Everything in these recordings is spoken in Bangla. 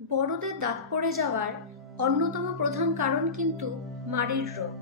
বড়দের দাঁত পড়ে যাওয়ার অন্যতম প্রধান কারণ কিন্তু মাড়ির রোগ,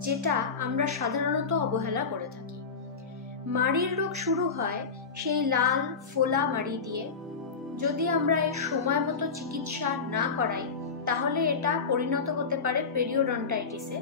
যেটা আমরা সাধারণত অবহেলা করে থাকি। মাড়ির রোগ শুরু হয় সেই লাল ফোলা মাড়ি দিয়ে। যদি আমরা এই সময় মতো চিকিৎসা না করাই তাহলে এটা পরিণত হতে পারে পেরিওডন্টাইটিসে,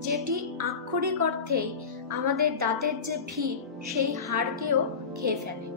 যেটি আক্ষরিক অর্থেই আমাদের দাঁতের যে ভিত সেই হাড়কেও খেয়ে ফেলে।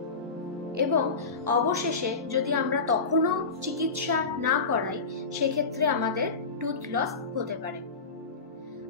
এবং অবশেষে যদি আমরা তখনও চিকিৎসা না করাই সেক্ষেত্রে আমাদের টুথ লস হতে পারে।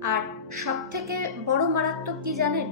আর সব থেকে বড় মারাত্মক কি জানেন?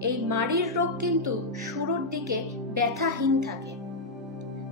এই মাড়ির রোগ কিন্তু শুরুর দিকে ব্যথাহীন থাকে।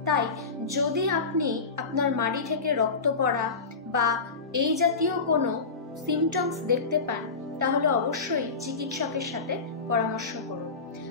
তাই যদি আপনি আপনার মাড়ি থেকে রক্ত পড়া বা এই জাতীয় কোনো সিমটমস দেখতে পান তাহলে অবশ্যই চিকিৎসকের সাথে পরামর্শ করুন।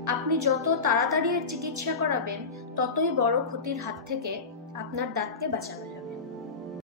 আপনি যত তাড়াতাড়ি এর চিকিৎসা করাবেন ততই বড় ক্ষতির হাত থেকে আপনার দাঁতকে বাঁচানো যাবে।